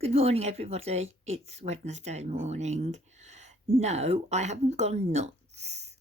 Good morning, everybody. It's Wednesday morning. No, I haven't gone nuts,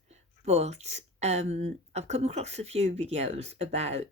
but I've come across a few videos about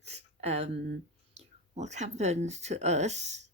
what happens to us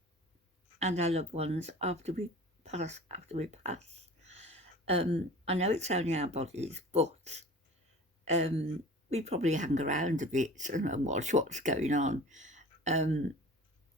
and our loved ones after we pass. I know it's only our bodies, but we probably hang around a bit and watch what's going on. Um,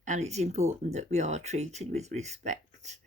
and it's important that we are treated with respect,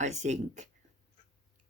I think,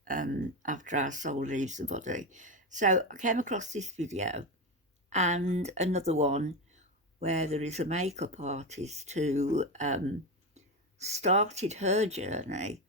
after our soul leaves the body. So I came across this video and another one where there is a makeup artist who started her journey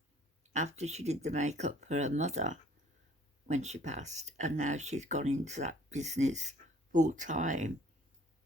after she did the makeup for her mother when she passed, and now she's gone into that business full time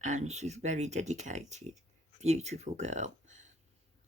and she's very dedicated, beautiful girl.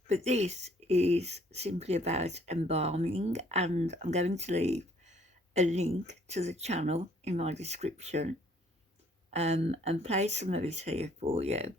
But this is simply about embalming, and I'm going to leave a link to the channel in my description and play some of it here for you.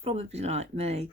Probably like me,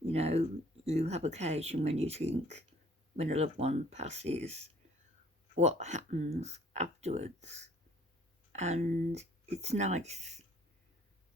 you have occasion when you think, when a loved one passes, what happens afterwards. And it's nice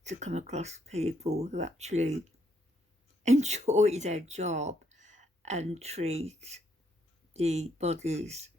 to come across people who actually enjoy their job and treat the bodies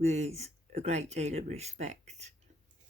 with a great deal of respect.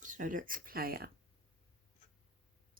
So let's play her.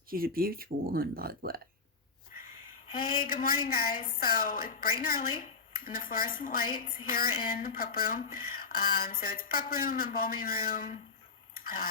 She's a beautiful woman, by the way. Hey, good morning, guys. So it's bright and early in the fluorescent lights here in the prep room. So it's prep room, embalming room.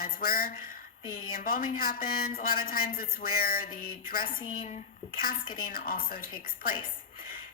It's where the embalming happens. A lot of times it's where the dressing, casketing also takes place.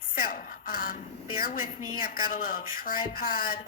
So bear with me. I've got a little tripod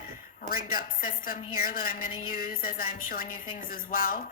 rigged up system here that I'm going to use as I'm showing you things as well.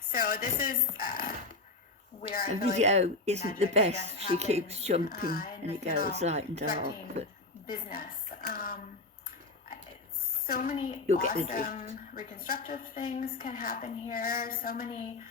So this is where The video isn't the best. She keeps jumping and it goes light and dark, but business. So many you'll get the drift. awesome reconstructive things can happen here. So many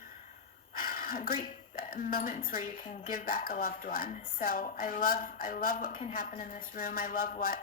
great moments where you can give back a loved one. So I love what can happen in this room. I love what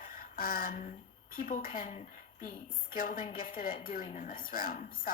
people can be skilled and gifted at doing in this room. So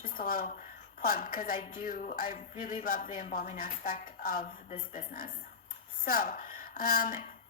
just a little plug, because I really love the embalming aspect of this business. So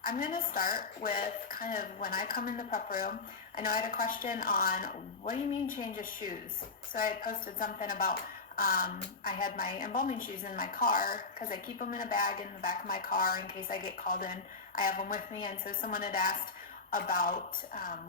I'm going to start with kind of when I come in the prep room. I know I had a question on, what do you mean change of shoes? So I had posted something about I had my embalming shoes in my car because I keep them in a bag in the back of my car in case I get called in. I have them with me, and so someone had asked about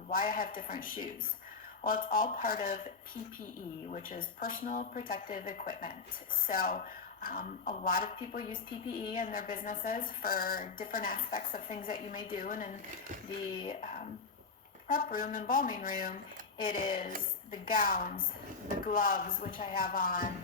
why I have different shoes. Well, it's all part of PPE, which is personal protective equipment. So a lot of people use PPE in their businesses for different aspects of things that you may do. And in the prep room, embalming room, it is the gowns, the gloves, which I have on.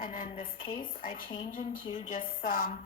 And in this case, I change into just some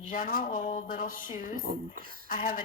general old little shoes. I have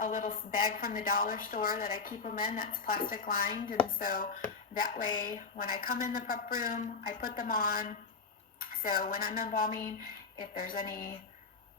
a little bag from the dollar store that I keep them in that's plastic lined, and so that way when I come in the prep room, I put them on. So when I'm embalming, if there's any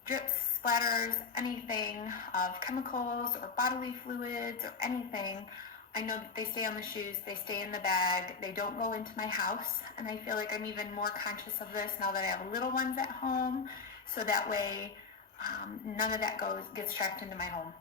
drips, splatters, anything of chemicals or bodily fluids or anything, I know that they stay on the shoes, they stay in the bag, they don't go into my house. And I feel like I'm even more conscious of this now that I have little ones at home, so that way none of that gets tracked into my home.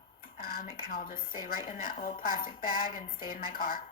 It can all just stay right in that little plastic bag and stay in my car.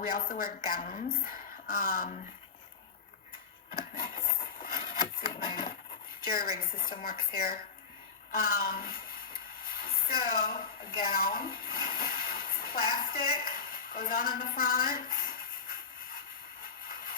We also wear gowns. Let's see if my jerry rig system works here. So a gown, it's plastic, goes on the front,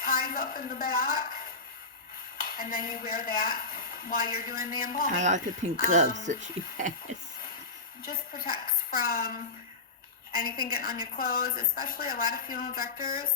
ties up in the back, and then you wear that while you're doing the embalming. I like the pink gloves that she wears. Just protects from anything getting on your clothes, especially a lot of funeral directors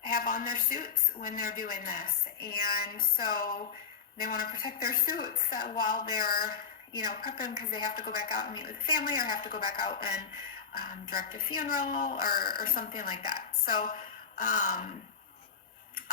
have on their suits when they're doing this, and so they want to protect their suits while they're prepping, because they have to go back out and meet with the family, or have to go back out and direct a funeral or something like that. So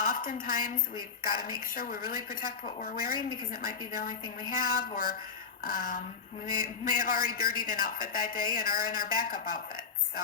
Oftentimes we've got to make sure we really protect what we're wearing because it might be the only thing we have, or we may have already dirtied an outfit that day and are in our backup outfit. So,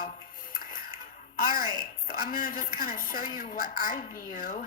all right, so I'm going to just kind of show you what I view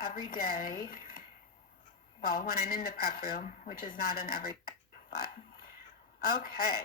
every day. Well, when I'm in the prep room, which is not in every, but okay.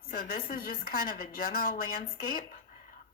So this is just kind of a general landscape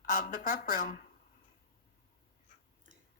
of the prep room.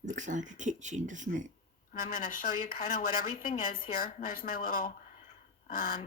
Looks like a kitchen, doesn't it? And I'm going to show you kind of what everything is here. There's my little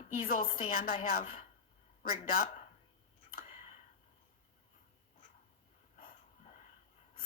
easel stand I have rigged up.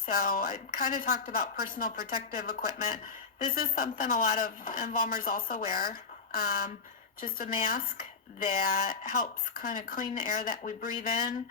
So I kind of talked about personal protective equipment. This is something a lot of embalmers also wear. Just a mask that helps kind of clean the air that we breathe in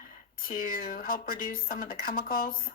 to help reduce some of the chemicals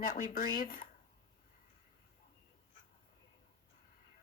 that we breathe.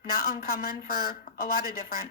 Not uncommon for a lot of different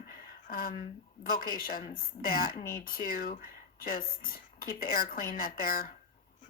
vocations that need to just keep the air clean that they're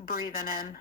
breathing in.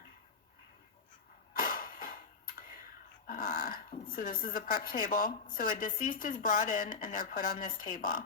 So this is a prep table. So a deceased is brought in and they're put on this table.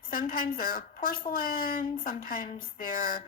Sometimes they're porcelain, sometimes they're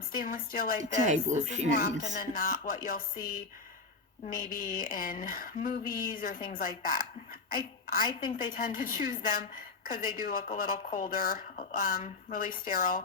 stainless steel like this. This is more often than not what you'll see maybe in movies or things like that. I think they tend to choose them because they do look a little colder, really sterile,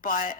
but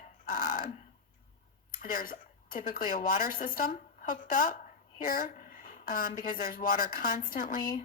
there's typically a water system hooked up here because there's water constantly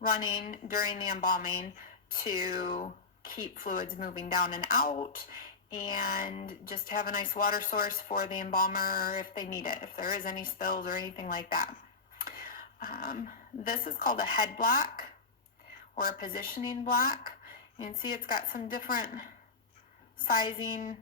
running during the embalming to keep fluids moving down and out, and just have a nice water source for the embalmer if they need it, if there is any spills or anything like that. This is called a head block or a positioning block. You can see it's got some different sizing,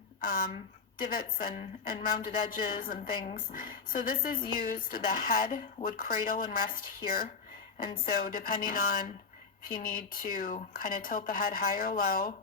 divots and rounded edges and things. So this is used, the head would cradle and rest here. And so depending on if you need to kind of tilt the head high or low,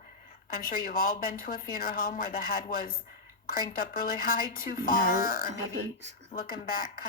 I'm sure you've all been to a funeral home where the head was cranked up really high too far, or maybe looking back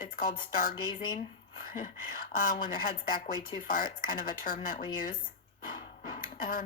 it's called stargazing. When their head's back way too far, it's kind of a term that we use.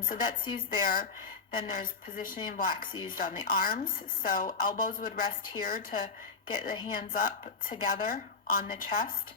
So that's used there. Then there's positioning blocks used on the arms. So elbows would rest here to get the hands up together on the chest.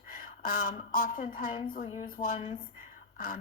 Oftentimes we'll use ones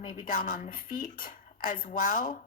maybe down on the feet as well.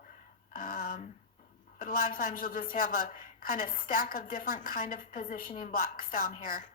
But a lot of times you'll just have a kind of stack of different kind of positioning blocks down here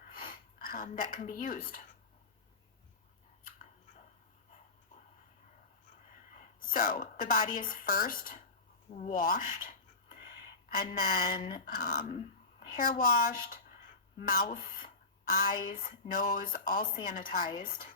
that can be used. So the body is first washed, and then hair washed, mouth, eyes, nose, all sanitized.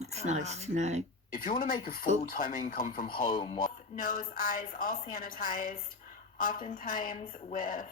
It's nice to know. If you want to make a full-time income from home, nose, eyes, all sanitized, oftentimes with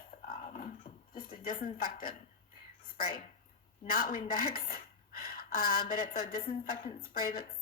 just a disinfectant spray, not Windex, but it's a disinfectant spray that's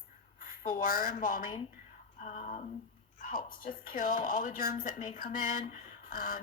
for embalming. Helps just kill all the germs that may come in.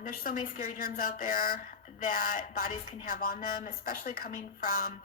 There's so many scary germs out there that bodies can have on them, especially coming from...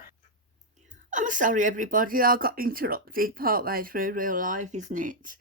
I'm sorry everybody, I got interrupted partway through real life, isn't it?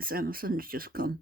So my son's just come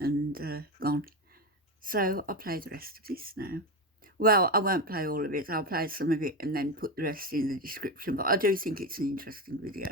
and gone. So I'll play the rest of this now. Well, I won't play all of it, I'll play some of it and then put the rest in the description, but I do think it's an interesting video.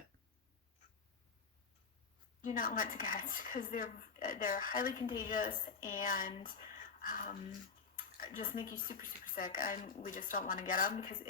Do not want to catch because they're highly contagious and just make you super sick, and we just don't want to get them because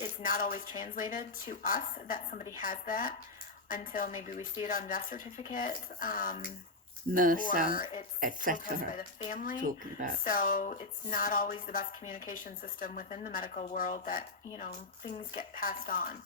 it's not always translated to us that somebody has that until maybe we see it on death certificate MRSA, or it's etc. by the family. So it's not always the best communication system within the medical world that things get passed on.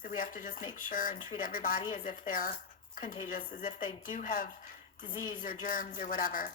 So we have to just make sure and treat everybody as if they're contagious, as if they do have disease or germs or whatever.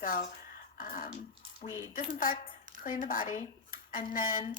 So we disinfect, clean the body, and then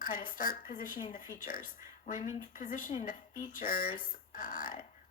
kind of start positioning the features. When we mean positioning the features,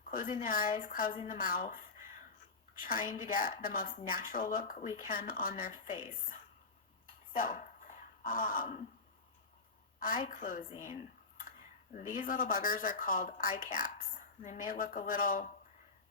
closing the eyes, closing the mouth, trying to get the most natural look we can on their face. So Eye closing. These little buggers are called eye caps. They may look a little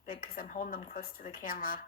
big because I'm holding them close to the camera.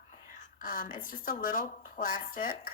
It's just a little plastic.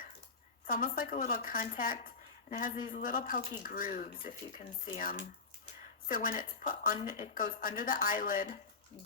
It's almost like a little contact, and it has these little pokey grooves, if you can see them. So when it's put on, it goes under the eyelid,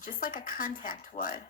just like a contact would.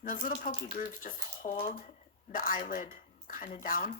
And those little pokey grooves just hold the eyelid kind of down.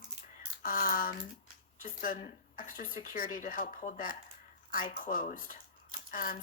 Just an extra security to help hold that eye closed.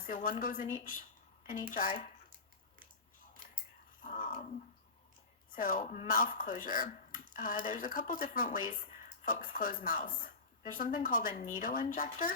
So one goes in each eye. So mouth closure. There's a couple different ways folks close mouths. There's something called a needle injector.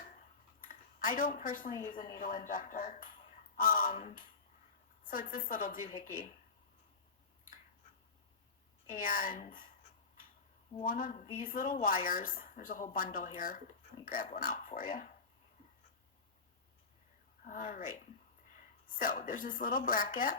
I don't personally use a needle injector. So it's this little doohickey. And one of these little wires, there's a whole bundle here. Let me grab one out for you. All right. So there's this little bracket,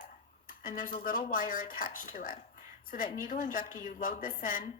and there's a little wire attached to it. So that needle injector, you load this in,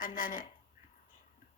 and then it,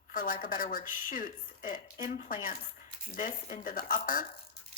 for lack of a better word, shoots. It implants this into the upper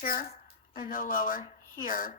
here and the lower here,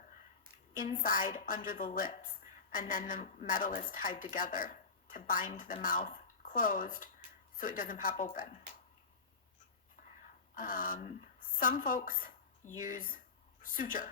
inside under the lips, and then the metal is tied together to bind the mouth closed so it doesn't pop open. Some folks use suture,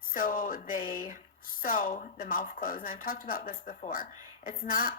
so they sew the mouth closed, and I've talked about this before. It's not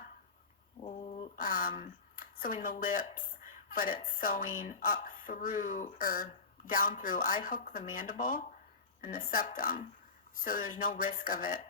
sewing the lips, but it's sewing up through or down through. I hook the mandible and the septum, so there's no risk of it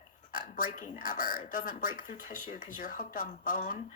breaking ever. It doesn't break through tissue because you're hooked on bone.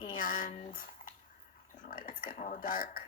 And I don't know why that's getting a little dark.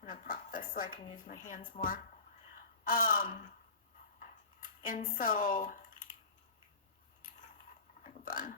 I'm gonna prop this so I can use my hands more. And so, hold on.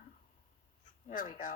There we go.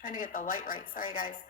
Trying to get the light right. Sorry, guys.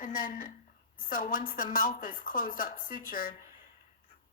And then, so once the mouth is closed up, sutured,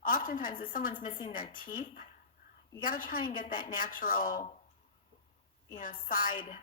oftentimes if someone's missing their teeth, you got to try and get that natural, side,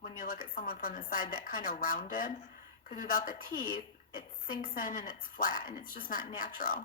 when you look at someone from the side, that kind of rounded, because without the teeth, it sinks in and it's flat, and it's just not natural.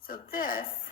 So this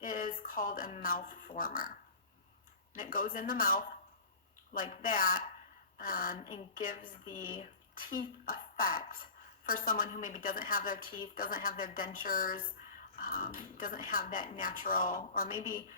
is called a mouth former, and it goes in the mouth like that, and gives the teeth effect for someone who maybe doesn't have their teeth, doesn't have their dentures, doesn't have that natural, or maybe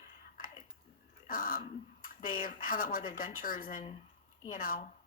they haven't worn their dentures in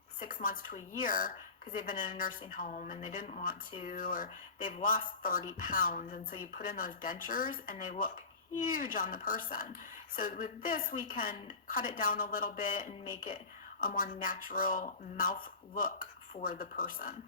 6 months to a year because they've been in a nursing home and they didn't want to, or they've lost 30 pounds, and so you put in those dentures and they look huge on the person. So with this, we can cut it down a little bit and make it a more natural mouth look for the person.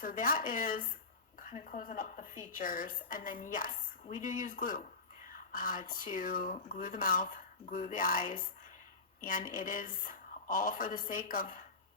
So that is kind of closing up the features. And then yes, we do use glue to glue the mouth, glue the eyes, and it is all for the sake of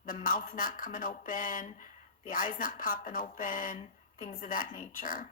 the mouth not coming open, the eyes not popping open, things of that nature.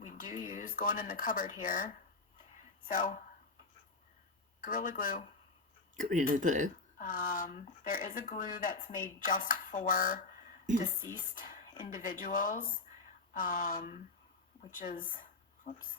We do use, going in the cupboard here, so Gorilla Glue. Gorilla Glue. There is a glue that's made just for deceased individuals, which is, whoops,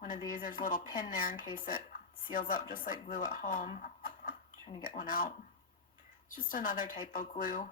one of these. There's a little pin there in case it seals up just like glue at home. Trying to get one out. It's just another type of glue.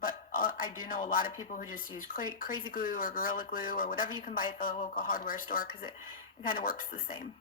But I do know a lot of people who just use Crazy Glue or Gorilla Glue or whatever you can buy at the local hardware store, because it kind of works the same.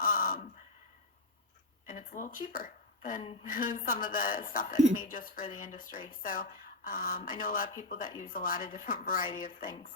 And it's a little cheaper than some of the stuff that's made just for the industry. So I know a lot of people that use a lot of different variety of things.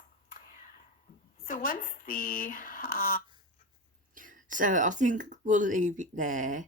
So once the... So I think we'll leave it there,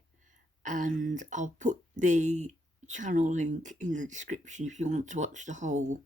and I'll put the channel link in the description if you want to watch the whole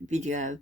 video.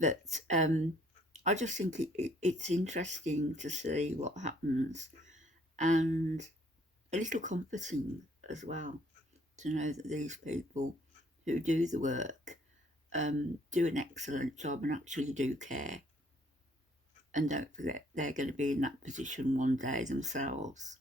But I just think it's interesting to see what happens, and a little comforting as well to know that these people who do the work do an excellent job and actually do care. And don't forget, they're going to be in that position one day themselves.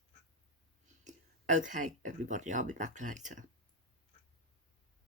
Okay, everybody, I'll be back later.